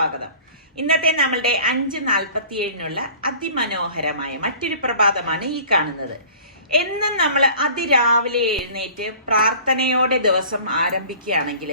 സ്വാഗതം. ഇന്നത്തെ നമ്മളുടെ 5:47 അതിമനോഹരമായ മറ്റൊരു പ്രഭാതമാണ് ഈ കാണുന്നത്. എന്നും നമ്മൾ അതിരാവിലെ എഴുന്നേറ്റ് പ്രാർത്ഥനയോടെ ദിവസം ആരംഭിക്കുകയാണെങ്കിൽ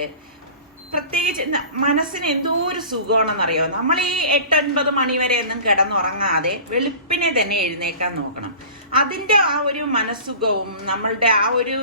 പ്രത്യേകിച്ച് മനസ്സിന് എന്തോ ഒരു സുഖമാണെന്നറിയോ. നമ്മൾ ഈ 8-9 മണി വരെ ഒന്നും കിടന്നുറങ്ങാതെ വെളുപ്പിനെ തന്നെ എഴുന്നേക്കാൻ നോക്കണം. അതിന്റെ ആ ഒരു മനസ്സുഖവും നമ്മളുടെ ആ ഒരു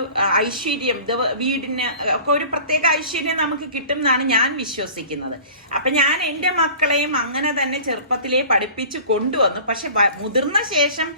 ഐശ്വര്യം വീടിന് ഒക്കെ ഒരു പ്രത്യേക ഐശ്വര്യം നമുക്ക് കിട്ടും എന്നാണ് ഞാൻ വിശ്വസിക്കുന്നത്. അപ്പൊ ഞാൻ എൻ്റെ മക്കളെയും അങ്ങനെ തന്നെ ചെറുപ്പത്തിലേ പഠിപ്പിച്ചു കൊണ്ടുവന്നു. പക്ഷെ മുതിർന്ന ശേഷം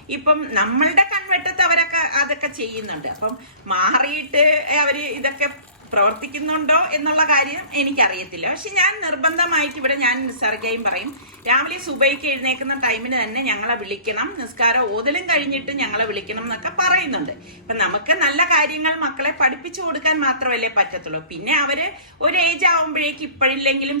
ഇപ്പം നമ്മളുടെ കൺവെട്ടത്ത് അവരൊക്കെ അതൊക്കെ ചെയ്യുന്നുണ്ട്. അപ്പം മാറിയിട്ട് അവര് ഇതൊക്കെ പ്രവർത്തിക്കുന്നുണ്ടോ എന്നുള്ള കാര്യം എനിക്കറിയത്തില്ല. പക്ഷെ ഞാൻ നിർബന്ധമായിട്ട് ഇവിടെ ഞാൻ നിസ്സാർഗയും പറയും, രാവിലെ സുബൈക്ക് എഴുന്നേക്കുന്ന ടൈമിന് തന്നെ ഞങ്ങളെ വിളിക്കണം, നിസ്കാരം ഓതലും കഴിഞ്ഞിട്ട് ഞങ്ങളെ വിളിക്കണം എന്നൊക്കെ പറയുന്നുണ്ട്. ഇപ്പൊ നമുക്ക് നല്ല കാര്യങ്ങൾ മക്കളെ പഠിപ്പിച്ചു കൊടുക്കാൻ മാത്രമല്ലേ പറ്റത്തുള്ളൂ. പിന്നെ അവര് ഒരു ഏജ് ആവുമ്പോഴേക്ക് ഇപ്പോഴില്ലെങ്കിലും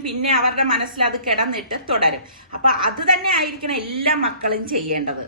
പിന്നെ അവരുടെ മനസ്സിൽ അത് കിടന്നിട്ട് തുടരും. അപ്പൊ അത് തന്നെ ആയിരിക്കണം എല്ലാ മക്കളും ചെയ്യേണ്ടത്.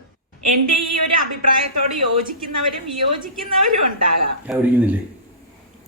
എന്റെ ഈ ഒരു അഭിപ്രായത്തോട് യോജിക്കുന്നവരും വിയോജിക്കുന്നവരും ഉണ്ടാകാം.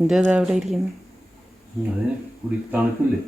എന്താ അവിടെ ഇരിക്കുന്നു? തണുപ്പില്ലേ?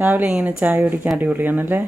രാവിലെ ഇങ്ങനെ ചായ കുടിക്കാൻ അടിപൊളിയാണല്ലേ?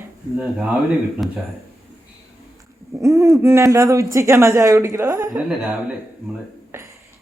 രാവിലെ കിട്ടണം ചായ. അല്ലാതെ ഉച്ചക്കാണോ ചായ കുടിക്കണത്? രാവിലെ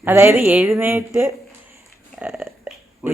അതായത് എഴുന്നേറ്റ്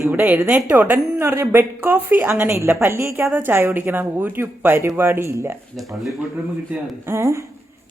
ഇവിടെ എഴുന്നേറ്റ് ഉടൻ എന്ന് പറഞ്ഞ ബെഡ് കോഫി അങ്ങനെ ഇല്ല. പല്ലിക്കാതെ ചായ കുടിക്കണം ഒരു പരിപാടി ഇല്ല. പള്ളി പോയിട്ട് കിട്ടിയാൽ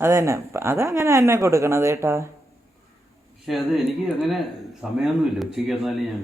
അതന്നെ, അതങ്ങനെ തന്നെ കൊടുക്കണത് കേട്ടാ. പക്ഷെ അത് എനിക്ക് അങ്ങനെ സമയമൊന്നുമില്ല. ഉച്ചയ്ക്ക് വന്നാലും ഞാൻ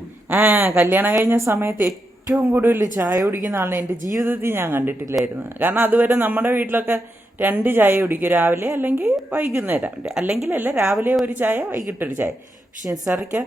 കല്യാണം കഴിഞ്ഞ സമയത്ത് ഏറ്റവും കൂടുതൽ ചായ കുടിക്കുന്ന ആളിനെ എൻ്റെ ജീവിതത്തിൽ ഞാൻ കണ്ടിട്ടില്ലായിരുന്നു. കാരണം അതുവരെ നമ്മുടെ വീട്ടിലൊക്കെ 2 ചായ കുടിക്കും, രാവിലെ അല്ലെങ്കിൽ വൈകുന്നേരം. അല്ലെങ്കിലല്ല, രാവിലെ ഒരു ചായ വൈകിട്ടൊരു ചായ. പക്ഷെ നിസ്സാറിക്ക്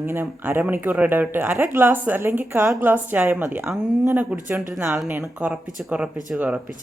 ഇങ്ങനെ അരമണിക്കൂർ ഇടവിട്ട് 1 ഗ്ലാസ് അല്ലെങ്കിൽ 1/4 ഗ്ലാസ് ചായ മതി. അങ്ങനെ കുടിച്ചുകൊണ്ടിരുന്ന ആളിനെയാണ് കുറപ്പിച്ച്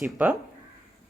ഇപ്പം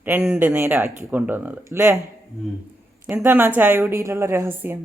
2 നേരം ആക്കി കൊണ്ടുവന്നത് അല്ലേ? എന്താണ് ആ ചായ കുടിയിലുള്ള രഹസ്യം?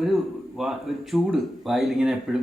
ഒരു ചൂട് വായിലിങ്ങനെ എപ്പോഴും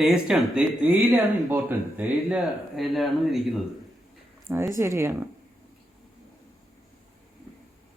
ടേസ്റ്റാണ്. തേയിലയാണ് ഇമ്പോർട്ടന്റ്. തേയിലാണ് ഇരിക്കുന്നത്. അത് ശരിയാണ്.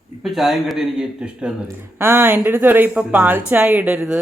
ഇപ്പൊ ചായം കട്ടി എനിക്ക് ഏറ്റവും ഇഷ്ടം. എൻ്റെ അടുത്ത് പറയും ഇപ്പൊ പാൽ ചായ ഇടരുത്,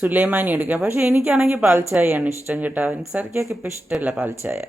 സുലൈമാനി എടുക്കാം. പക്ഷെ എനിക്കാണെങ്കിൽ പാൽ ചായയാണ് ഇഷ്ടം കേട്ടോ. നിസാർക്കൊക്കെ ഇപ്പൊ ഇഷ്ടമല്ല പാൽ ചായ.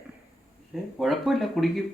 കുഴപ്പമില്ല, കുടിക്കും.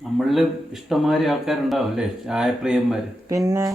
നമ്മളില് ഇഷ്ടംമാതിരി ആൾക്കാരുണ്ടാവും അല്ലേ, ചായപ്രിയന്മാര്. പിന്നെ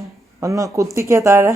ഒന്ന് കുത്തിക്കേ താഴെ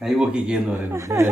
കൈപൊക്കിക്കെന്ന് പറയുന്നത്.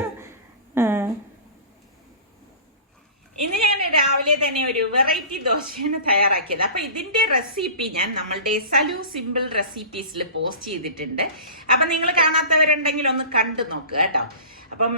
ഇന്ന് ഞാൻ രാവിലെ തന്നെ ഒരു വെറൈറ്റി ദോശയാണ് തയ്യാറാക്കിയത്. അപ്പൊ ഇതിന്റെ റെസിപ്പി ഞാൻ നമ്മളുടെ സലു സിമ്പിൾ റെസിപ്പീസിൽ പോസ്റ്റ് ചെയ്തിട്ടുണ്ട്. അപ്പൊ നിങ്ങൾ കാണാത്തവരുണ്ടെങ്കിൽ ഒന്ന് കണ്ടു നോക്കുക കേട്ടോ. അപ്പം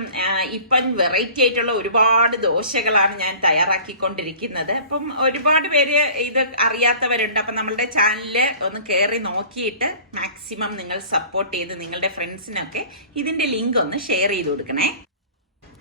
ഇപ്പം വെറൈറ്റി ആയിട്ടുള്ള ഒരുപാട് ദോശകളാണ് ഞാൻ തയ്യാറാക്കിക്കൊണ്ടിരിക്കുന്നത്. അപ്പം ഒരുപാട് പേര് ഇത് അറിയാത്തവരുണ്ട്. അപ്പം നമ്മളുടെ ചാനലിൽ ഒന്ന് കയറി നോക്കിയിട്ട് മാക്സിമം നിങ്ങൾ സപ്പോർട്ട് ചെയ്ത് നിങ്ങളുടെ ഫ്രണ്ട്സിനൊക്കെ ഇതിന്റെ ലിങ്ക് ഒന്ന് ഷെയർ ചെയ്ത് കൊടുക്കണേ.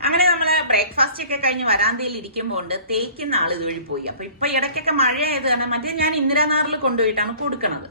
അങ്ങനെ നമ്മൾ ബ്രേക്ക്ഫാസ്റ്റ് ഒക്കെ കഴിഞ്ഞ് വരാന്തയിൽ ഇരിക്കുമ്പോൾ തേക്കുന്ന ആൾ ഇതുവഴി പോയി. അപ്പൊ ഇപ്പൊ ഇടയ്ക്കൊക്കെ മഴയായത് കാരണം മറ്റേ ഞാൻ ഇന്ദിരാനാറിൽ കൊണ്ടുപോയിട്ടാണ് കൊടുക്കണത്.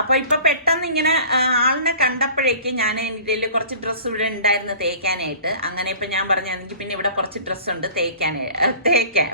അപ്പൊ ഇപ്പൊ പെട്ടെന്ന് ഇങ്ങനെ ആളിനെ കണ്ടപ്പോഴേക്ക് ഞാൻ എൻ്റെ കുറച്ച് ഡ്രസ്സ് ഇവിടെ ഉണ്ടായിരുന്നു തേക്കാനായിട്ട്. അങ്ങനെ ഇപ്പൊ ഞാൻ പറഞ്ഞു എനിക്ക് പിന്നെ ഇവിടെ കുറച്ച് ഡ്രസ്സ് ഉണ്ട് തേക്കാൻ.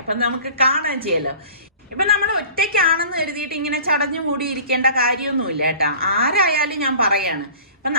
അപ്പൊ നമുക്ക് കാണാൻ ചെയ്യല്ലോ. ഇപ്പൊ നമ്മൾ ഒറ്റയ്ക്കാണെന്ന് കരുതിയിട്ട് ഇങ്ങനെ ചടഞ്ഞു മൂടി ഇരിക്കേണ്ട കാര്യമൊന്നുമില്ല കേട്ടോ. ആരായാലും ഞാൻ പറയാണ്, അപ്പൊ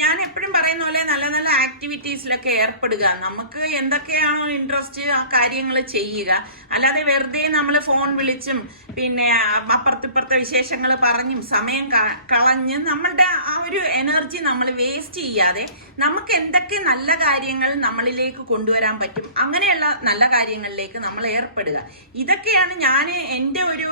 ഞാൻ എപ്പോഴും പറയുന്ന പോലെ നല്ല നല്ല ആക്ടിവിറ്റീസിലൊക്കെ ഏർപ്പെടുക. നമുക്ക് എന്തൊക്കെയാണോ ഇൻട്രസ്റ്റ് ആ കാര്യങ്ങൾ ചെയ്യുക. അല്ലാതെ വെറുതെ നമ്മൾ ഫോൺ വിളിച്ചും പിന്നെ അപ്പുറത്തിപ്പുറത്തെ വിശേഷങ്ങൾ പറഞ്ഞും സമയം കളഞ്ഞ് നമ്മളുടെ ആ ഒരു എനർജി നമ്മൾ വേസ്റ്റ് ചെയ്യാതെ നമുക്ക് എന്തൊക്കെ നല്ല കാര്യങ്ങൾ നമ്മളിലേക്ക് കൊണ്ടുവരാൻ പറ്റും അങ്ങനെയുള്ള നല്ല കാര്യങ്ങളിലേക്ക് നമ്മൾ ഏർപ്പെടുക. ഇതൊക്കെയാണ് ഞാൻ എൻ്റെ ഒരു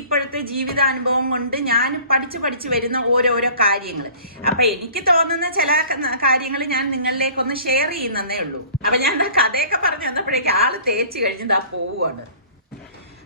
ഇപ്പോഴത്തെ ജീവിതാനുഭവം കൊണ്ട് ഞാൻ പഠിച്ചു വരുന്ന ഓരോരോ കാര്യങ്ങൾ. അപ്പൊ എനിക്ക് തോന്നുന്ന ചില കാര്യങ്ങൾ ഞാൻ നിങ്ങളിലേക്കൊന്ന് ഷെയർ ചെയ്യുന്നതേ ഉള്ളൂ. അപ്പൊ ഞാൻ കഥയൊക്കെ പറഞ്ഞു വന്നപ്പോഴേക്ക് ആള് തേച്ച് കഴിഞ്ഞതാ പോവാണ്.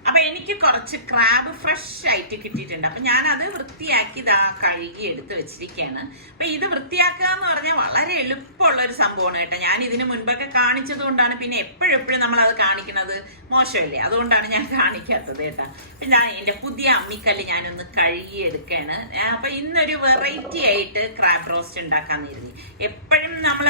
അപ്പൊ എനിക്ക് കുറച്ച് ക്രാബ് ഫ്രഷ് ആയിട്ട് കിട്ടിയിട്ടുണ്ട്. അപ്പൊ ഞാൻ അത് വൃത്തിയാക്കി കഴുകി എടുത്ത് വെച്ചിരിക്കുകയാണ്. അപ്പൊ ഇത് വൃത്തിയാക്കുക എന്ന് പറഞ്ഞാൽ വളരെ എളുപ്പ എളുപ്പമുള്ള ഒരു സംഭവമാണ് കേട്ടോ. ഞാൻ ഇതിന് മുൻപൊക്കെ കാണിച്ചത് കൊണ്ടാണ് പിന്നെ എപ്പോഴും നമ്മൾ അത് കാണിക്കുന്നത് മോശമല്ലേ, അതുകൊണ്ടാണ് ഞാൻ കാണിക്കാത്തത് കേട്ടോ. അപ്പൊ ഞാൻ എന്റെ പുതിയ അമ്മിക്കല്ല് ഞാനൊന്ന് കഴുകിയെടുക്കാണ്. അപ്പൊ ഇന്നൊരു വെറൈറ്റി ആയിട്ട് ക്രാബ് റോസ്റ്റ് ഉണ്ടാക്കാന്ന് കരുതി. എപ്പോഴും നമ്മൾ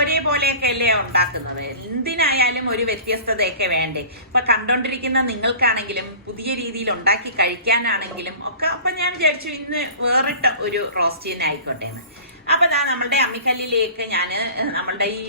ഒരേപോലെയൊക്കെ അല്ലേ ഉണ്ടാക്കുന്നത്, എന്തിനായാലും ഒരു വ്യത്യസ്തതയൊക്കെ വേണ്ടേ. ഇപ്പൊ കണ്ടോണ്ടിരിക്കുന്ന നിങ്ങൾക്കാണെങ്കിലും പുതിയ രീതിയിൽ ഉണ്ടാക്കി കഴിക്കാനാണെങ്കിലും ഒക്കെ അപ്പൊ ഞാൻ വിചാരിച്ചു ഇന്ന് വേറിട്ട ഒരു റോസ്റ്റിന് ആയിക്കോട്ടെ എന്ന്. അപ്പൊ ദാ നമ്മളുടെ അമ്മിക്കല്ലിലേക്ക് ഞാൻ നമ്മളുടെ ഈ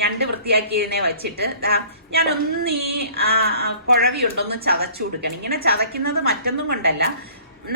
ഞണ്ട് വൃത്തിയാക്കിയതിനെ വെച്ചിട്ട് ഞാനൊന്ന് ഈ കുഴവി ഉണ്ടൊന്ന് ചതച്ചു കൊടുക്കണം. ഇങ്ങനെ ചതയ്ക്കുന്നത് മറ്റൊന്നും കൊണ്ടല്ല,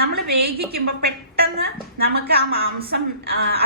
നമ്മൾ വേവിക്കുമ്പോൾ പെട്ടെന്ന് നമുക്ക് ആ മാംസം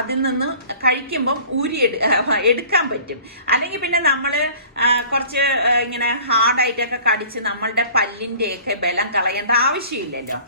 അതിൽ നിന്ന് കഴിക്കുമ്പോൾ എടുക്കാൻ പറ്റും. അല്ലെങ്കിൽ പിന്നെ നമ്മൾ കുറച്ച് ഇങ്ങനെ ഹാർഡായിട്ടൊക്കെ കടിച്ച് നമ്മളുടെ പല്ലിൻ്റെയൊക്കെ ബലം കളയേണ്ട ആവശ്യമില്ലല്ലോ.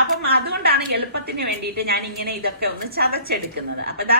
അപ്പം അതുകൊണ്ടാണ് എളുപ്പത്തിന് വേണ്ടിയിട്ട് ഞാൻ ഇങ്ങനെ ഇതൊക്കെ ഒന്ന് ചതച്ചെടുക്കുന്നത്. അപ്പൊ ഇതാ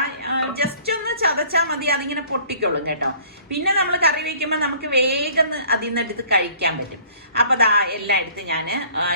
ജസ്റ്റ് ഒന്ന് ചതച്ചാൽ മതി, അതിങ്ങനെ പൊട്ടിക്കോളും കേട്ടോ. പിന്നെ നമ്മൾ കറി വെക്കുമ്പോൾ നമുക്ക് വേഗം അതിൽ നിന്ന് എടുത്ത് കഴിക്കാൻ പറ്റും. അപ്പൊ ദാ എല്ലാം എടുത്ത് ഞാൻ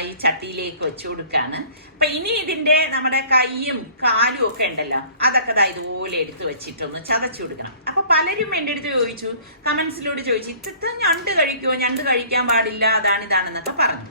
ഈ ചട്ടിയിലേക്ക് വെച്ചു കൊടുക്കാണ്. അപ്പൊ ഇനി ഇതിന്റെ നമ്മുടെ കൈയും കാലും ഒക്കെ ഉണ്ടല്ലോ, അതൊക്കെ ദാ ഇതുപോലെ എടുത്ത് വെച്ചിട്ടൊന്ന് ചതച്ചു കൊടുക്കണം. അപ്പൊ പലരും എന്റെ അടുത്ത് ചോദിച്ചു, കമന്റ്സിലൂടെ ചോദിച്ചു, ഇത്ത ഞണ്ട് കഴിക്കുമോ, ഞണ്ട് കഴിക്കാൻ പാടില്ല, ഇതാണെന്നൊക്കെ പറഞ്ഞു.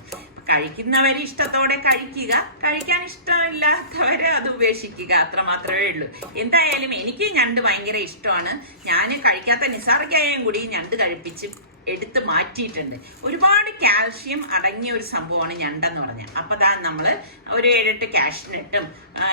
കഴിക്കുന്നവര് ഇഷ്ടത്തോടെ കഴിക്കുക, കഴിക്കാൻ ഇഷ്ടമില്ലാത്തവര് അത് ഉപേക്ഷിക്കുക, അത്ര മാത്രമേ ഉള്ളൂ. എന്തായാലും എനിക്ക് ഞണ്ട് ഭയങ്കര ഇഷ്ടമാണ്. ഞാൻ കഴിക്കാത്ത നിസാർക്കായും കൂടി ഞണ്ട് കഴിപ്പിച്ച് എടുത്ത് മാറ്റിയിട്ടുണ്ട്. ഒരുപാട് കാൽഷ്യം അടങ്ങിയ ഒരു സംഭവമാണ് ഞണ്ടെന്ന് പറഞ്ഞാൽ. അപ്പൊ ദാ നമ്മള് ഒരു 7-8 കാഷ്നട്ടും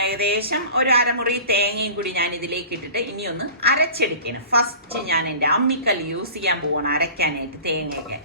ഏകദേശം ഒരു അരമുറി തേങ്ങയും കൂടി ഞാൻ ഇതിലേക്ക് ഇട്ടിട്ട് ഇനി ഒന്ന് അരച്ചെടുക്കണം. ഫസ്റ്റ് ഞാൻ എന്റെ അമ്മിക്കല്ല് യൂസ് ചെയ്യാൻ പോവാണ് അരയ്ക്കാനായിട്ട് തേങ്ങയൊക്കെ.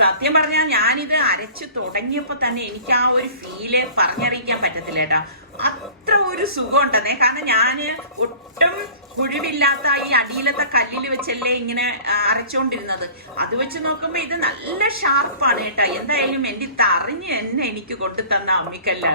സത്യം പറഞ്ഞാൽ ഞാനിത് അരച്ചു തുടങ്ങിയപ്പോ തന്നെ എനിക്ക് ആ ഒരു ഫീല് പറഞ്ഞറിയിക്കാൻ പറ്റത്തില്ല കേട്ടോ. അത്ര ഒരു സുഖം ഉണ്ടെന്നേ. കാരണം ഞാന് ഒട്ടും കുഴിവില്ലാത്ത ഈ അടിയിലത്തെ കല്ലിൽ വെച്ചല്ലേ ഇങ്ങനെ അരച്ചോണ്ടിരുന്നത്. അത് വെച്ച് നോക്കുമ്പോ ഇത് നല്ല ഷാർപ്പാണ് കേട്ടോ. എന്തായാലും എന്റെ തറിഞ്ഞ് എന്നെ എനിക്ക് കൊണ്ടു തന്ന അമ്മിക്കല്ല്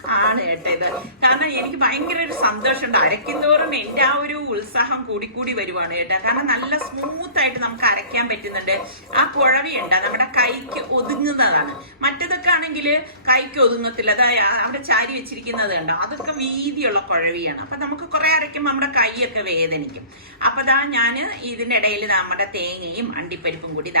ആണ് കേട്ടോ ഇത്. കാരണം എനിക്ക് ഭയങ്കര ഒരു സന്തോഷമുണ്ട്. അരയ്ക്കുന്തോറും എന്റെ ആ ഒരു ഉത്സാഹം കൂടി വരുവാണ് കേട്ടോ. കാരണം നല്ല സ്മൂത്ത് ആയിട്ട് നമുക്ക് അരയ്ക്കാൻ പറ്റുന്നുണ്ട്. ആ കുഴവിയുണ്ട് നമ്മുടെ കൈക്ക് ഒതുങ്ങുന്നതാണ്. മറ്റേതൊക്കെ ആണെങ്കിൽ കൈക്ക് ഒതുങ്ങത്തില്ല. അതായത് അവിടെ ചാരി വെച്ചിരിക്കുന്നത് കണ്ടോ, അതൊക്കെ വീതിയുള്ള കുഴവിയാണ്. അപ്പൊ നമുക്ക് കുറെ അരയ്ക്കുമ്പോൾ നമ്മുടെ കൈയൊക്കെ വേദനിക്കും. അപ്പൊ ദാ ഞാൻ ഇതിന്റെ ഇടയിൽ നമ്മുടെ തേങ്ങയും അണ്ടിപ്പരിപ്പും കൂടി ഇത്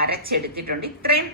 അരച്ചെടുത്തിട്ടുണ്ട്. ഇത്രയും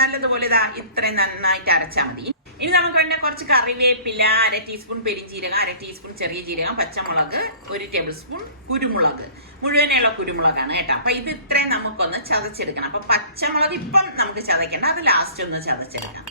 നല്ലതുപോലെ ഇത്രയും നന്നായിട്ട് അരച്ചാൽ മതി. ഇനി നമുക്ക് വേണ്ട കുറച്ച് കറിവേപ്പില, 1/2 ടീസ്പൂൺ പെരിഞ്ജീരകം, 1/2 ടീസ്പൂൺ ചെറിയ ജീരകം, പച്ചമുളക്, 1 ടേബിൾ സ്പൂൺ കുരുമുളക്, മുഴുവനുള്ള കുരുമുളകാണ് കേട്ടോ. അപ്പൊ ഇത് ഇത്രയും നമുക്കൊന്ന് ചതച്ചെടുക്കണം. അപ്പൊ പച്ചമുളക് ഇപ്പം നമുക്ക് ചതയ്ക്കണ്ട, അത് ലാസ്റ്റ് ഒന്ന് ചതച്ചെടുക്കാം.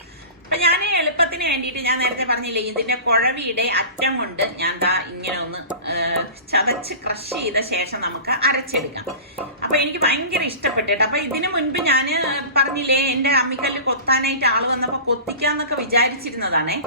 അപ്പൊ ഞാൻ എളുപ്പത്തിന് വേണ്ടിയിട്ട് ഞാൻ നേരത്തെ പറഞ്ഞില്ലേ, ഇതിന്റെ കുഴവിയുടെ അറ്റം കൊണ്ട് ഞാൻ ഇങ്ങനെ ഒന്ന് ചതച്ച് ക്രഷ് ചെയ്ത ശേഷം നമുക്ക് അരച്ചെടുക്കാം. അപ്പൊ എനിക്ക് ഭയങ്കര ഇഷ്ടപ്പെട്ടിട്ട്. അപ്പൊ ഇതിനു മുൻപ് ഞാൻ പറഞ്ഞില്ലേ, എന്റെ അമ്മിക്കല്ല് കൊത്താനായിട്ട് ആള് വന്നപ്പോ കൊത്തിക്കാന്നൊക്കെ വിചാരിച്ചിരുന്നതാണേ.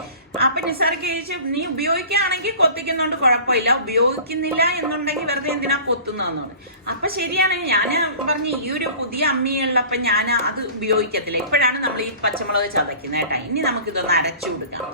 അപ്പൊ നിസാർക്ക് ചോദിച്ചു, നീ ഉപയോഗിക്കുകയാണെങ്കിൽ കൊത്തിക്കുന്നോണ്ട് കുഴപ്പമില്ല, ഉപയോഗിക്കുന്നില്ല എന്നുണ്ടെങ്കിൽ വെറുതെ എന്തിനാ കൊത്തുന്നതെന്നാണ്. അപ്പൊ ശരിയാണ്, ഞാൻ പറഞ്ഞു ഈ ഒരു പുതിയ അമ്മിയുള്ളപ്പോ ഞാൻ അത് ഉപയോഗിക്കത്തില്ല. ഇപ്പോഴാണ് നമ്മൾ ഈ പച്ചമുളക് ചതയ്ക്കുന്നത് കേട്ടോ. ഇനി നമുക്കിതൊന്ന് അരച്ചു കൊടുക്കാം.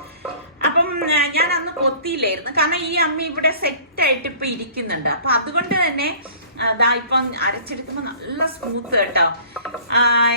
അപ്പം ഞാൻ അന്ന് കൊത്തിയില്ലായിരുന്നു, കാരണം ഈ അമ്മി ഇവിടെ സെറ്റായിട്ട് ഇപ്പൊ ഇരിക്കുന്നുണ്ട്. അപ്പൊ അതുകൊണ്ട് തന്നെ അതാ ഇപ്പം അരച്ചെടുക്കുമ്പോ നല്ല സ്മൂത്ത് കേട്ടോ.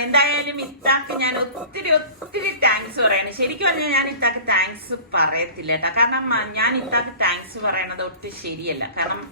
എന്തായാലും ഇത്താക്ക് ഞാൻ ഒത്തിരി താങ്ക്സ് പറയാണ്. ശരിക്കും പറഞ്ഞാൽ ഞാൻ ഇത്താക്ക് താങ്ക്സ് പറയത്തില്ല കേട്ടോ. കാരണം ഞാൻ ഇത്താക്ക് താങ്ക്സ് പറയണത് ഒട്ടും ശരിയല്ല. കാരണം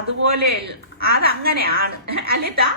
അതുപോലെ അതങ്ങനെയാണ് അല്ലേത്താ.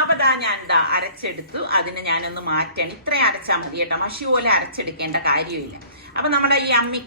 അപ്പൊ ഞാൻ അരച്ചെടുത്തു. അതിനെ ഞാനൊന്ന് മാറ്റണം. ഇത്രയും അരച്ചാൽ മതി കേട്ടോ, മഷി പോലെ അരച്ചെടുക്കേണ്ട കാര്യമില്ല. അപ്പൊ നമ്മുടെ ഈ അമ്മിയും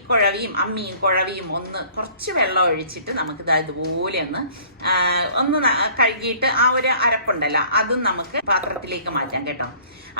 കുഴവിയും ഒന്ന് കുറച്ച് വെള്ളം ഒഴിച്ചിട്ട് നമുക്ക് ഇതുപോലെ ഒന്ന് കഴുകിയിട്ട് ആ ഒരു അരപ്പുണ്ടല്ലോ അതും നമുക്ക് പാത്രത്തിലേക്ക് മാറ്റാം കേട്ടോ.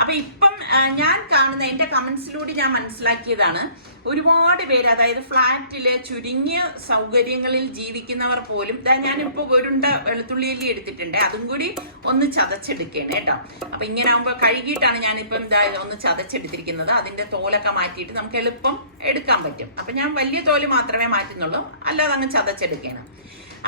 അപ്പൊ ഇപ്പം ഞാൻ കാണുന്ന എന്റെ കമന്റ്സിലൂടെ ഞാൻ മനസ്സിലാക്കിയതാണ്, ഒരുപാട് പേര് അതായത് ഫ്ലാറ്റില് ചുരുങ്ങിയ സൗകര്യങ്ങളിൽ ജീവിക്കുന്നവർ പോലും ഞാനിപ്പോ ഒരുണ്ട വെളുത്തുള്ളിയല്ലി എടുത്തിട്ടുണ്ട്, അതും കൂടി ഒന്ന് ചതച്ചെടുക്കുകയാണ് കേട്ടോ. അപ്പൊ ഇങ്ങനെ ആകുമ്പോ കഴുകിയിട്ടാണ് ഞാനിപ്പം ഒന്ന് ചതച്ചെടുത്തിരിക്കുന്നത്. അതിന്റെ തോലൊക്കെ മാറ്റിയിട്ട് നമുക്ക് എളുപ്പം എടുക്കാൻ പറ്റും. അപ്പൊ ഞാൻ വലിയ തോല് മാത്രമേ മാറ്റുന്നുള്ളൂ, അല്ലാതെ അങ്ങ് ചതച്ചെടുക്കണം.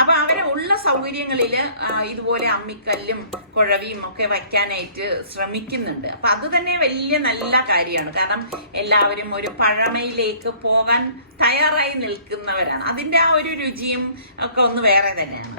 അപ്പൊ അവരെ ഉള്ള സൗകര്യങ്ങളില് ഇതുപോലെ അമ്മിക്കല്ലും കുഴവിയും ഒക്കെ വയ്ക്കാനായിട്ട് ശ്രമിക്കുന്നുണ്ട്. അപ്പൊ അത് തന്നെ വലിയ നല്ല കാര്യമാണ്. കാരണം എല്ലാവരും ഒരു പഴമയിലേക്ക് പോകാൻ തയ്യാറായി നിൽക്കുന്നവരാണ്. അതിന്റെ ആ ഒരു രുചിയും ഒക്കെ ഒന്ന് വേറെ തന്നെയാണ്.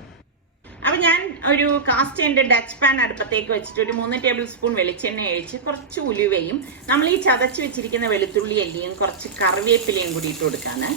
അപ്പൊ ഞാൻ ഒരു കാസ്റ്റ് ഡച്ച് പാൻ അടുപ്പത്തേക്ക് വെച്ചിട്ട് ഒരു 3 ടേബിൾ സ്പൂൺ വെളിച്ചെണ്ണ ഒഴിച്ച് കുറച്ച് ഉലുവയും നമ്മൾ ഈ ചതച്ച് വെച്ചിരിക്കുന്ന വെളുത്തുള്ളി അല്ലിയും കുറച്ച് കറിവേപ്പിലയും കൂടി ഇട്ട് കൊടുക്കാണ്.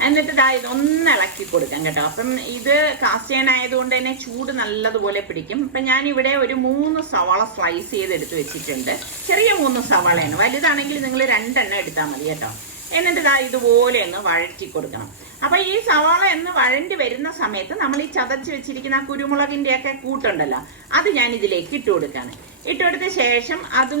എന്നിട്ട് ഇതൊന്ന് ഇളക്കി കൊടുക്കാം കേട്ടോ. അപ്പം ഇത് കാസ്റ്റ് ചെയ്യാൻ ആയതുകൊണ്ട് തന്നെ ചൂട് നല്ലതുപോലെ പിടിക്കും. ഇപ്പം ഞാനിവിടെ ഒരു 3 സവാള സ്ലൈസ് ചെയ്തെടുത്ത് വെച്ചിട്ടുണ്ട്. ചെറിയ 3 സവാളയാണ്, വലുതാണെങ്കിൽ നിങ്ങൾ 2 എണ്ണം എടുത്താൽ മതി കേട്ടോ. എന്നിട്ട് ഇതുപോലെ ഒന്ന് വഴറ്റി കൊടുക്കണം. അപ്പൊ ഈ സവാള എന്ന് വഴണ്ടി വരുന്ന സമയത്ത് നമ്മൾ ഈ ചതച്ച് വെച്ചിരിക്കുന്ന കുരുമുളകിന്റെ ഒക്കെ കൂട്ടുണ്ടല്ലോ, അത് ഞാൻ ഇതിലേക്ക് ഇട്ട് കൊടുക്കാണ്. ഇട്ടുകൊടുത്ത ശേഷം അതും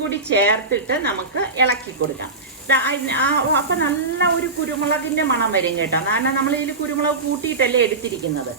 കൂടി ചേർത്തിട്ട് നമുക്ക് ഇളക്കി കൊടുക്കാം. അപ്പൊ നല്ല ഒരു കുരുമുളകിന്റെ മണം വരും കേട്ടോ. കാരണം നമ്മൾ ഇതിൽ കുരുമുളക് കൂട്ടിയിട്ടല്ലേ എടുത്തിരിക്കുന്നത്.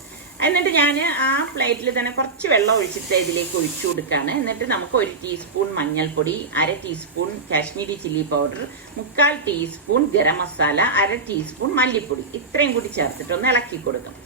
എന്നിട്ട് ഞാൻ ആ പ്ലേറ്റിൽ തന്നെ കുറച്ച് വെള്ളം ഒഴിച്ചിട്ട് ഇതിലേക്ക് ഒഴിച്ചു കൊടുക്കുകയാണ്. എന്നിട്ട് നമുക്ക് 1 ടീസ്പൂൺ മഞ്ഞൾപ്പൊടി, 1/2 teaspoon Kashmiri chilli powder, 1/4 teaspoon garam masala, 1/2 teaspoon മല്ലിപ്പൊടി, ഇത്രയും കൂടി ചേർത്തിട്ട് ഒന്ന് ഇളക്കി കൊടുക്കും.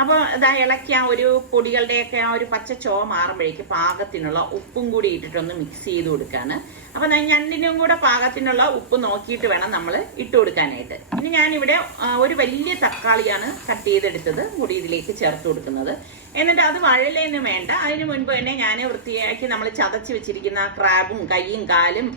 അപ്പോൾ ഇളക്കി ആ ഒരു പൊടികളുടെയൊക്കെ ആ ഒരു പച്ച ചോ മാറുമ്പോഴേക്ക് പാകത്തിനുള്ള ഉപ്പും കൂടി ഇട്ടിട്ടൊന്ന് മിക്സ് ചെയ്ത് കൊടുക്കുകയാണ്. അപ്പൊ ഞണ്ടിനും കൂടെ പാകത്തിനുള്ള ഉപ്പ് നോക്കിയിട്ട് വേണം നമ്മൾ ഇട്ട് കൊടുക്കാനായിട്ട്. ഇനി ഞാനിവിടെ ഒരു വലിയ തക്കാളിയാണ് കട്ട് ചെയ്തെടുത്തത് കൂടി ഇതിലേക്ക് ചേർത്ത് കൊടുക്കുന്നത്. എന്നിട്ട് അത് വഴലേന്ന് വേണ്ട, അതിന് മുൻപ് തന്നെ ഞാൻ വൃത്തിയാക്കി നമ്മൾ ചതച്ച് വെച്ചിരിക്കുന്ന ക്രാബും കൈയും കാലും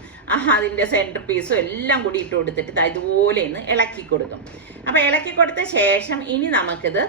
അതിന്റെ സെന്റർ പീസും എല്ലാം കൂടി ഇട്ട് കൊടുത്തിട്ട് ഇതുപോലെ ഒന്ന് ഇളക്കി കൊടുക്കും. അപ്പൊ ഇളക്കി കൊടുത്ത ശേഷം ഇനി നമുക്കിത്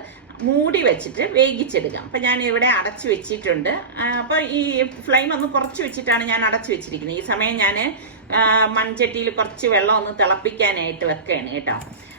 മൂടി വെച്ചിട്ട് വേവിച്ചെടുക്കാം. അപ്പൊ ഞാൻ ഇവിടെ അടച്ചു വെച്ചിട്ടുണ്ട്. അപ്പൊ ഈ ഫ്ലെയിം ഒന്ന് കുറച്ച് വെച്ചിട്ടാണ് ഞാൻ അടച്ചു വെച്ചിരിക്കുന്നത്. ഈ സമയം ഞാൻ മൺചട്ടിയിൽ കുറച്ച് വെള്ളം ഒന്ന് തിളപ്പിക്കാനായിട്ട് വെക്കുകയാണ് കേട്ടോ.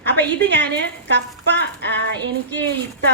അപ്പൊ ഇത് ഞാന് കപ്പ എനിക്ക് ഇത്ത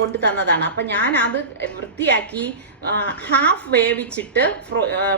കൊണ്ടു തന്നതാണ്. അപ്പൊ ഞാൻ അത് വൃത്തിയാക്കി ഹാഫ് വേവിച്ചിട്ട്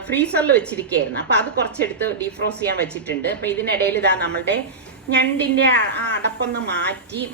ഫ്രീസറിൽ വെച്ചിരിക്കുകയായിരുന്നു. അപ്പൊ അത് കുറച്ചെടുത്ത് ഡീഫ്രോസ് ചെയ്യാൻ വെച്ചിട്ടുണ്ട്. അപ്പൊ ഇതിനിടയിൽ നമ്മളുടെ ഞണ്ടിന്റെ ആ അടപ്പൊന്ന്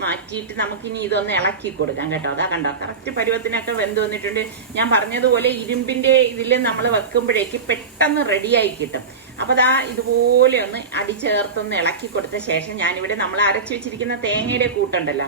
മാറ്റിയിട്ട് നമുക്കിനി ഇതൊന്ന് ഇളക്കി കൊടുക്കാം കേട്ടോ. അതാ കണ്ടോ, കറക്റ്റ് പരുവത്തിനൊക്കെ വെന്ത് വന്നിട്ടുണ്ട്. ഞാൻ പറഞ്ഞതുപോലെ ഇരുമ്പിന്റെ ഇതിൽ നമ്മൾ വെക്കുമ്പോഴേക്ക് പെട്ടെന്ന് റെഡിയായി കിട്ടും. അപ്പൊ ഇതുപോലെ ഒന്ന് ചേർത്തൊന്ന് ഇളക്കി കൊടുത്ത ശേഷം ഞാനിവിടെ നമ്മൾ അരച്ചു വെച്ചിരിക്കുന്ന തേങ്ങയുടെ കൂട്ടുണ്ടല്ലോ,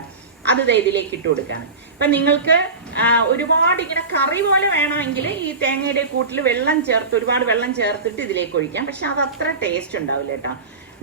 അത് ഇതിലേക്ക് ഇട്ട് കൊടുക്കാണ്. ഇപ്പൊ നിങ്ങൾക്ക് ഒരുപാട് ഇങ്ങനെ കറി പോലെ വേണമെങ്കിൽ ഈ തേങ്ങയുടെ കൂട്ടിൽ ഒരുപാട് വെള്ളം ചേർത്തിട്ട് ഇതിലേക്ക് ഒഴിക്കാം. പക്ഷെ അത് അത്ര ടേസ്റ്റ് ഉണ്ടാവില്ല കേട്ടോ.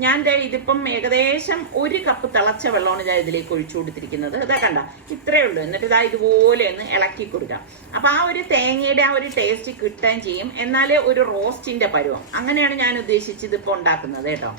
ഞാൻ ഇതിപ്പം ഏകദേശം 1 കപ്പ് തിളച്ച വെള്ളമാണ് ഞാൻ ഇതിലേക്ക് ഒഴിച്ചു കൊടുത്തിരിക്കുന്നത്. ഇതാ കണ്ട, ഇത്രയേ ഉള്ളൂ. എന്നിട്ട് ഇതുപോലെ ഒന്ന് ഇളക്കി കൊടുക്കാം. അപ്പൊ ആ ഒരു തേങ്ങയുടെ ആ ഒരു ടേസ്റ്റ് കിട്ടുകയും ചെയ്യും, എന്നാലേ ഒരു റോസ്റ്റിന്റെ പരുവം. അങ്ങനെയാണ് ഞാൻ ഉദ്ദേശിച്ചത് ഇപ്പൊ ഉണ്ടാക്കുന്നത് കേട്ടോ.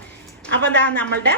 അപ്പൊ നമ്മളുടെ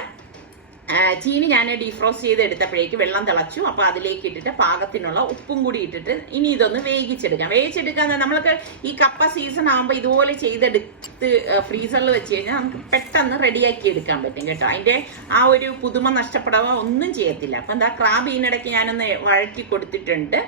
ചീനി ഞാൻ ഡീഫ്രോസ്റ്റ് ചെയ്ത് എടുത്തപ്പോഴേക്ക് വെള്ളം തിളച്ചു. അപ്പൊ അതിലേക്ക് ഇട്ടിട്ട് പാകത്തിനുള്ള ഉപ്പും കൂടി ഇട്ടിട്ട് ഇനി ഇതൊന്ന് വേവിച്ചെടുക്കാൻ നമ്മൾക്ക് ഈ കപ്പ സീസൺ ആകുമ്പോൾ ഇതുപോലെ ചെയ്തെടുത്ത് ഫ്രീസറിൽ വെച്ച് കഴിഞ്ഞാൽ നമുക്ക് പെട്ടെന്ന് റെഡിയാക്കി എടുക്കാൻ പറ്റും കേട്ടോ. അതിന്റെ ആ ഒരു പുതുമ നഷ്ടപ്പെടുക ഒന്നും ചെയ്യത്തില്ല. അപ്പൊ ക്രാബ് ഇതിനിടയ്ക്ക് ഞാനൊന്ന് വഴറ്റി കൊടുത്തിട്ടുണ്ട്.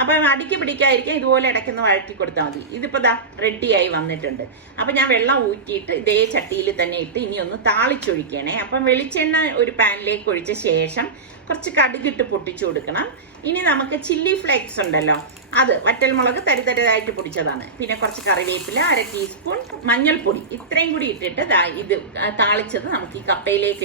അപ്പൊ അടിക്ക് പിടിക്കാതിരിക്കാൻ ഇതുപോലെ ഇടയ്ക്കൊന്ന് വഴറ്റി കൊടുത്താൽ മതി. ഇതിപ്പോ റെഡിയായി വന്നിട്ടുണ്ട്. അപ്പൊ ഞാൻ വെള്ളം ഊറ്റിയിട്ട് ഇതേ ചട്ടിയിൽ തന്നെ ഇട്ട് ഇനി ഒന്ന് താളിച്ചൊഴിക്കണേ. അപ്പം വെളിച്ചെണ്ണ ഒരു പാനിലേക്ക് ഒഴിച്ച ശേഷം കുറച്ച് കടുകിട്ട് പൊട്ടിച്ചു കൊടുക്കണം. ഇനി നമുക്ക് ചില്ലി ഫ്ലേക്സ് ഉണ്ടല്ലോ, അത് വറ്റൽമുളക് തരിതരിതായിട്ട് പൊടിച്ചതാണ്. പിന്നെ കുറച്ച് കറിവേപ്പില, 1/2 ടീസ്പൂൺ മഞ്ഞൾപ്പൊടി, ഇത്രയും കൂടി ഇട്ടിട്ട് ഇത് താളിച്ചത് നമുക്ക് ഈ കപ്പയിലേക്ക്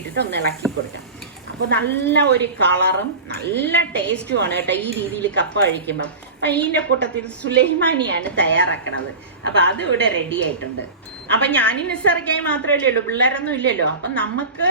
ഇട്ടിട്ട് ഒന്ന് ഇളക്കി കൊടുക്കാം. അപ്പൊ നല്ല ഒരു കളറും നല്ല ടേസ്റ്റുമാണ് കേട്ടോ ഈ രീതിയിൽ കപ്പ കഴിക്കുമ്പോൾ. അപ്പൊ ഇതിന്റെ കൂട്ടത്തിൽ സുലൈമാനിയാണ് തയ്യാറാക്കണത്. അപ്പൊ അത് ഇവിടെ റെഡി ആയിട്ടുണ്ട്. അപ്പൊ ഞാനും നിസ്സാർക്കായി മാത്രമല്ലേ ഉള്ളൂ, പിള്ളേരൊന്നും ഇല്ലല്ലോ. അപ്പൊ നമുക്ക്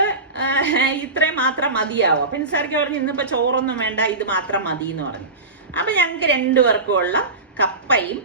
ഇത്രയും മാത്രം മതിയാവും. അപ്പൊ നിസ്സാർക്ക പറഞ്ഞു ഇന്നിപ്പോ ചോറൊന്നും വേണ്ട, ഇത് മാത്രം മതി എന്ന് പറഞ്ഞു. അപ്പൊ ഞങ്ങൾക്ക് 2 പേർക്കും ഉള്ള കപ്പയും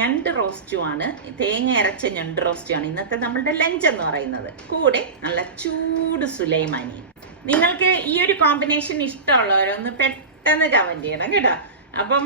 ഞണ്ട് റോസ്റ്റുമാണ്, തേങ്ങ അരച്ച ഞണ്ട് റോസ്റ്റുമാണ് ഇന്നത്തെ നമ്മളുടെ ലഞ്ച് എന്ന് പറയുന്നത്. കൂടെ നല്ല ചൂട് സുലൈമാനി. നിങ്ങൾക്ക് ഈ ഒരു കോമ്പിനേഷൻ ഇഷ്ടമുള്ളവരൊന്ന് പെട്ടെന്ന് കമന്റ് ചെയ്യണം കേട്ടോ. അപ്പം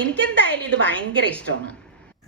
എനിക്കെന്തായാലും ഇത് ഭയങ്കര ഇഷ്ടമാണ്.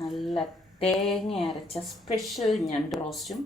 നല്ല തേങ്ങ അരച്ച സ്പെഷ്യൽ ഞണ്ട് റോസ്റ്റും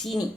ചീനി.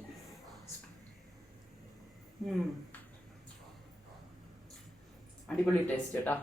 അടിപൊളി ടേസ്റ്റ് കേട്ടോ.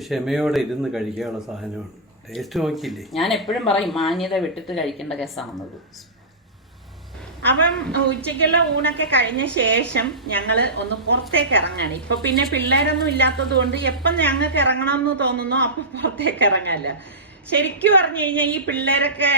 ക്ഷമയോടെ ഇരുന്ന് കഴിക്കാനുള്ള സാധനമാണ്. ടേസ്റ്റ് നോക്കിയില്ലേ? ഞാൻ എപ്പോഴും പറയും മാന്യത വിട്ടിട്ട് കഴിക്കേണ്ട കേസാണെന്നത്. അപ്പം ഉച്ചയ്ക്കുള്ള ഊണൊക്കെ കഴിഞ്ഞ ശേഷം ഞങ്ങള് ഒന്ന് പുറത്തേക്ക് ഇറങ്ങാണ്. ഇപ്പൊ പിന്നെ പിള്ളേരൊന്നും ഇല്ലാത്തത് കൊണ്ട് എപ്പം ഞങ്ങൾക്ക് ഇറങ്ങണം എന്ന് തോന്നുന്നോ അപ്പൊ പുറത്തേക്ക് ഇറങ്ങാല്ല. ശരിക്കും പറഞ്ഞു കഴിഞ്ഞാൽ ഈ പിള്ളേരൊക്കെ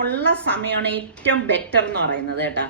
ഉള്ള സമയമാണ് ഏറ്റവും ബെറ്റർ എന്ന് പറയുന്നത് കേട്ടോ.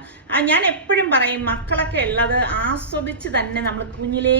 ഞാൻ എപ്പോഴും പറയും മക്കളൊക്കെ ഉള്ളത് ആസ്വദിച്ച് തന്നെ നമ്മൾ കുഞ്ഞിലേ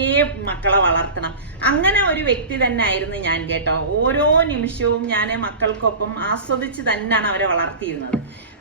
മക്കളെ വളർത്തണം. അങ്ങനെ ഒരു വ്യക്തി തന്നെ ആയിരുന്നു ഞാൻ കേട്ടോ. ഓരോ നിമിഷവും ഞാൻ മക്കൾക്കൊപ്പം ആസ്വദിച്ച് തന്നെയാണ് അവരെ വളർത്തിയിരുന്നത്.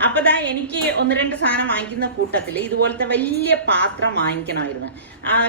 അപ്പൊ എനിക്ക് 1-2 സാധനം വാങ്ങിക്കുന്ന കൂട്ടത്തിൽ ഇതുപോലത്തെ വലിയ പാത്രം വാങ്ങിക്കണമായിരുന്നു.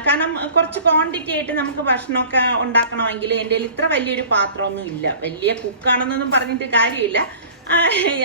കാരണം കുറച്ച് ക്വാണ്ടിറ്റി ആയിട്ട് നമുക്ക് ഭക്ഷണമൊക്കെ ഉണ്ടാക്കണമെങ്കിൽ എൻ്റെ ഇത്ര വലിയൊരു പാത്രമൊന്നും ഇല്ല. വലിയ കുക്കാണെന്നൊന്നും പറഞ്ഞിട്ട് കാര്യമില്ല.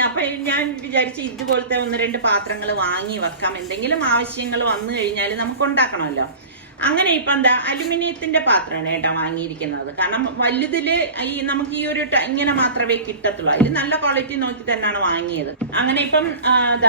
അപ്പൊ ഞാൻ വിചാരിച്ചു ഇതുപോലത്തെ 1-2 പാത്രങ്ങൾ വാങ്ങി വെക്കാം, എന്തെങ്കിലും ആവശ്യങ്ങൾ വന്നു കഴിഞ്ഞാൽ നമുക്ക് ഉണ്ടാക്കണമല്ലോ. അങ്ങനെ ഇപ്പൊ എന്താ അലുമിനിയത്തിന്റെ പാത്രമാണ് കേട്ടോ വാങ്ങിയിരിക്കുന്നത്. കാരണം വലുതില് നമുക്ക് ഈ ഒരു ഇങ്ങനെ മാത്രമേ കിട്ടത്തുള്ളൂ. അതിൽ നല്ല ക്വാളിറ്റി നോക്കി തന്നെയാണ് വാങ്ങിയത്. അങ്ങനെ ഇപ്പം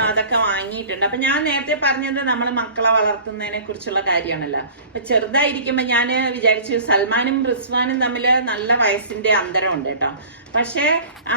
അതൊക്കെ വാങ്ങിയിട്ടുണ്ട്. അപ്പൊ ഞാൻ നേരത്തെ പറഞ്ഞത് നമ്മൾ മക്കളെ വളർത്തുന്നതിനെ കുറിച്ചുള്ള കാര്യമാണല്ലോ. അപ്പൊ ചെറുതായിരിക്കുമ്പോ ഞാൻ വിചാരിച്ചു സൽമാനും റിസ്വാനും തമ്മിൽ നല്ല വയസ്സിന്റെ അന്തരമുണ്ട് കേട്ടോ. പക്ഷെ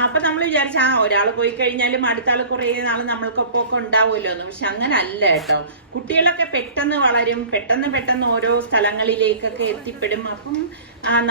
അപ്പൊ നമ്മൾ വിചാരിച്ച ഒരാൾ പോയി കഴിഞ്ഞാലും അടുത്ത ആൾ കുറെ നാൾ നമ്മൾക്കൊപ്പം ഒക്കെ ഉണ്ടാവുമല്ലോ എന്ന്. പക്ഷെ അങ്ങനെ അല്ല കേട്ടോ. കുട്ടികളൊക്കെ പെട്ടെന്ന് വളരും, പെട്ടെന്ന് ഓരോ സ്ഥലങ്ങളിലേക്കൊക്കെ എത്തിപ്പെടും. അപ്പം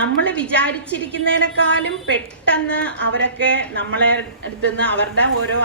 നമ്മൾ വിചാരിച്ചിരിക്കുന്നതിനേക്കാളും പെട്ടെന്ന് അവരൊക്കെ നമ്മളെ അടുത്തുനിന്ന് അവരുടെ ഓരോ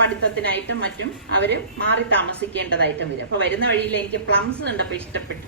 പഠിത്തത്തിനായിട്ടും മറ്റും അവര് മാറി താമസിക്കേണ്ടതായിട്ടും വരും. അപ്പൊ വരുന്ന വഴിയിൽ എനിക്ക് പ്ലംസ് കണ്ടപ്പോ ഇഷ്ടപ്പെട്ടു.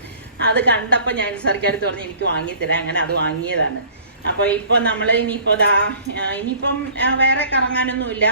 അത് കണ്ടപ്പോ ഞാൻ സർക്കാരത്ത് പറഞ്ഞ് എനിക്ക് വാങ്ങിത്തരാം. അങ്ങനെ അത് വാങ്ങിയതാണ്. അപ്പൊ ഇപ്പൊ നമ്മള് ഇനിയിപ്പം വേറെ കറങ്ങാനൊന്നുമില്ല,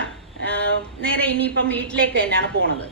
നേരെ ഇനിയിപ്പം വീട്ടിലേക്ക് തന്നെയാണ് പോണത്.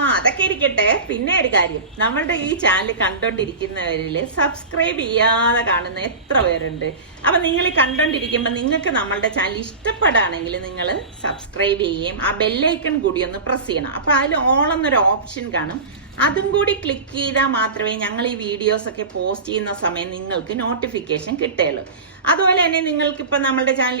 അതൊക്കെ ഇരിക്കട്ടെ. പിന്നെ ഒരു കാര്യം, നമ്മളുടെ ഈ ചാനൽ കണ്ടോണ്ടിരിക്കുന്നവരില് സബ്സ്ക്രൈബ് ചെയ്യാതെ കാണുന്ന എത്ര പേരുണ്ട്? അപ്പൊ നിങ്ങൾ കണ്ടോണ്ടിരിക്കുമ്പോ നിങ്ങൾക്ക് നമ്മളുടെ ചാനൽ ഇഷ്ടപ്പെടുകയാണെങ്കിൽ നിങ്ങൾ സബ്സ്ക്രൈബ് ചെയ്യുകയും ആ ബെല്ലൈക്കൺ കൂടി ഒന്ന് പ്രസ് ചെയ്യണം. അപ്പൊ അതിൽ ഓൾ എന്നൊരു ഓപ്ഷൻ കാണും, അതും കൂടി ക്ലിക്ക് ചെയ്താൽ മാത്രമേ ഞങ്ങൾ ഈ വീഡിയോസ് ഒക്കെ പോസ്റ്റ് ചെയ്യുന്ന സമയം നിങ്ങൾക്ക് നോട്ടിഫിക്കേഷൻ കിട്ടുകയുള്ളൂ. അതുപോലെ തന്നെ നിങ്ങൾക്ക് ഇപ്പൊ നമ്മളുടെ ചാനൽ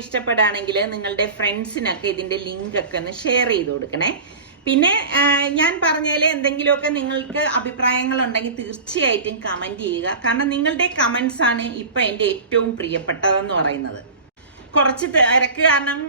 ഇഷ്ടപ്പെടുകയാണെങ്കിൽ നിങ്ങളുടെ ഫ്രണ്ട്സിനൊക്കെ ഇതിന്റെ ലിങ്ക് ഒക്കെ ഒന്ന് ഷെയർ ചെയ്ത് കൊടുക്കണേ. പിന്നെ ഞാൻ പറഞ്ഞതിൽ എന്തെങ്കിലുമൊക്കെ നിങ്ങൾക്ക് അഭിപ്രായങ്ങൾ ഉണ്ടെങ്കിൽ തീർച്ചയായിട്ടും കമന്റ് ചെയ്യുക. കാരണം നിങ്ങളുടെ കമന്റ്സ് ആണ് ഇപ്പൊ എന്റെ ഏറ്റവും പ്രിയപ്പെട്ടതെന്ന് പറയുന്നത്. കുറച്ച് തിരക്ക് കാരണം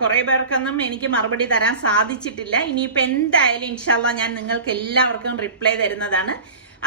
കുറെ പേർക്കൊന്നും എനിക്ക് മറുപടി തരാൻ സാധിച്ചിട്ടില്ല. ഇനിയിപ്പോ എന്തായാലും ഇൻഷാല്ലാ ഞാൻ നിങ്ങൾക്ക് എല്ലാവർക്കും റിപ്ലൈ തരുന്നതാണ്.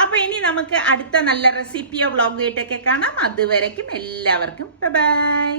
അപ്പൊ ഇനി നമുക്ക് അടുത്ത നല്ല റെസിപ്പിയോ വ്ളോഗായിട്ടൊക്കെ കാണാം. അതുവരയ്ക്കും എല്ലാവർക്കും ബൈ.